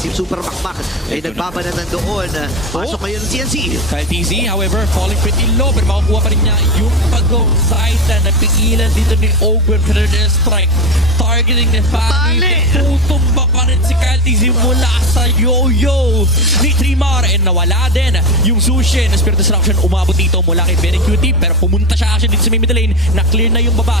Si Super Makmak ay nagbabanatan doon. Pasok ngayon ng TNC. Kyle TZ, however, falling pretty low pero makukuha pa rin niya yung pag-go side na napigilan dito ni Ogwen for the strike. Targeting ni Fanny. Tutumba pa rin si Kyle TZ mula sa yo-yo ni Trimar and nawala din yung Zushin. Spirit Destruction umabot dito mula kay Benny Cutie pero pumunta siya actually dito sa middle lane na clear na yung baba.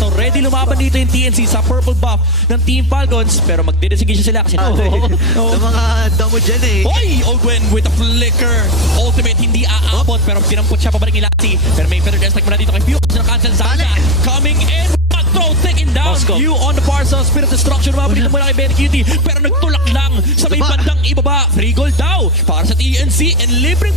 So ready lumaban dito yung TNC sa purple buff ng Team Falcons pero magdidesignation sila kasi Ng mga damo dyan eh. Oy! Ogwen with a flicker. Ultimate hindi aabot pero pinamput siya pabaring ilasi. Pero may better death like mula dito kay Fuse na cancel Zaya. Coming in. Throw taking down. You on the far side. Spirit Destruction. Mabalik mula kay Benny Cutie. Pero nagtulak lang sa may bandang ibaba. Free goal daw para sa TNC and libreng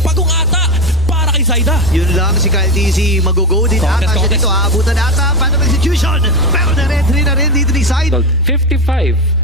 pagong ata para kay Zaida. Yun lang si Kyle TZ. Mag-go din ata siya dito. Aabutan ata. Paano execution? Pero na-retry na rin dito ni Side. 55.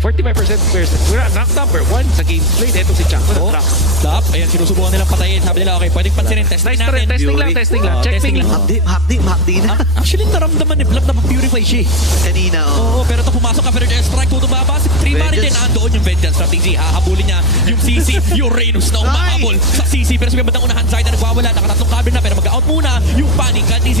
45% person. We're at knock number 1 sa gameplay. Ito si Chaco. Stop. Ayan, sinusubukan nilang patayin. Sabi nila, okay, pwedeng pansinin. Testing natin. Testing lang. Checkmate lang. Hakdi na. Actually, naramdaman ni Vlad na ma-purify siya. Kanina, Oo, pero ito pumasok ka, pero strike, tutumaba si Trimar din. Andoon yung Vengeance from TZ. Hahabulin niya yung CC, Uranus na umahabol sa CC. Pero sa may bandang unahan, Zaida nagwawala. Nakatatlong cabin na, pero mag-out muna yung Panic. Kyle TZ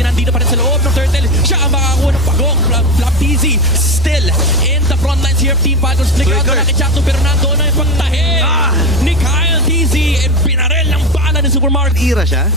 nandito pa rin sa loob ng Turtle. Siya ang makakuha ng pagong. Flap TZ still in the front lines here of Team Falcons. Flicker out na kay Chato, pero nandoon na yung pagtahin ni Kyle TZ. And pinarel ng bala ni Super Mark. Ira siya.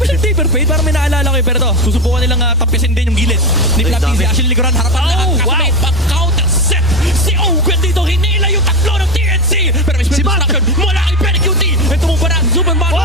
Masyang taper fade, parang may naalala ko pero ito, susubukan nilang tapisin din yung gilid ni Flap TZ. Actually, likuran, harapan na. Kasi may pang-counter set si Ogwen dito. Hinila yung tatlo ng TNC. Pero may Spirit Destruction mula kay Benny Cutie. And tumumpa na Super Mario.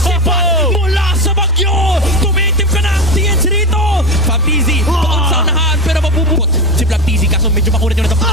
Sipat mula sa bagyo. Tumitip ka na ang TNC rito. Flap TZ, doon sa unahan pero mabubukot si Flap TZ. Kaso medyo makulit yung natapos.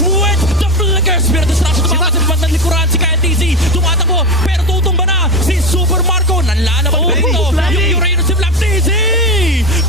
With the flicker. Spirit Destruction tumama sa bandang likuran si Kyle TZ. Tumatakbo pero tutumba na si Super Marco. Nanlalabang pa ito yung Uranus si Flap TZ.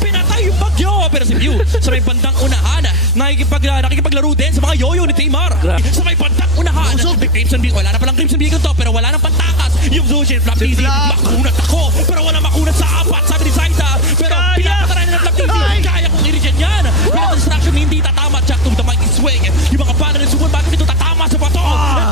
Pinatay yung bagyo. Pero si Mew sa may bandang unahan nakikipaglaro din sa mga yoyo ni Tamar. Sa may bandang unahan Crimson Beacon. Wala na palang Crimson Beacon to pero wala nang pantakas yung Zushin. Flap TZ makunat ako pero wala makunat sa apat sabi ni Zaida. Pero pinapataray na ng Flap TZ. Kaya kong i-regen yan. Pero distraction hindi tatama. Jack to the mighty swing. Yung mga pala ng Super bakit ito tatama sa bato.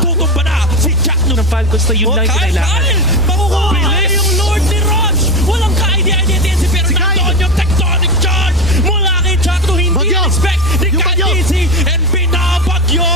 Tutumba na si Jack Ng Falcons na yun lang yung kailangan. Makukuha yung Lord ni Roche. Walang ka-idea-idea TNC pero nandoon yung tectonic charge mula kay Jack to hindi expect ni Kyle TZ and binabagyo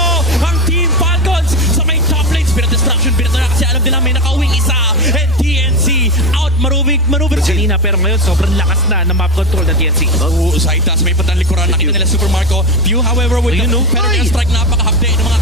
ang Team Falcons sa may top lane. Spirit Destruction pinata na kasi alam nila may nakauwing isa and TNC out maneuver Kanina pero ngayon sobrang lakas na ng map control ng TNC. Zaida sa may patang likuran nakita nila Super Marco. Few however with the strike napakahapde ng mga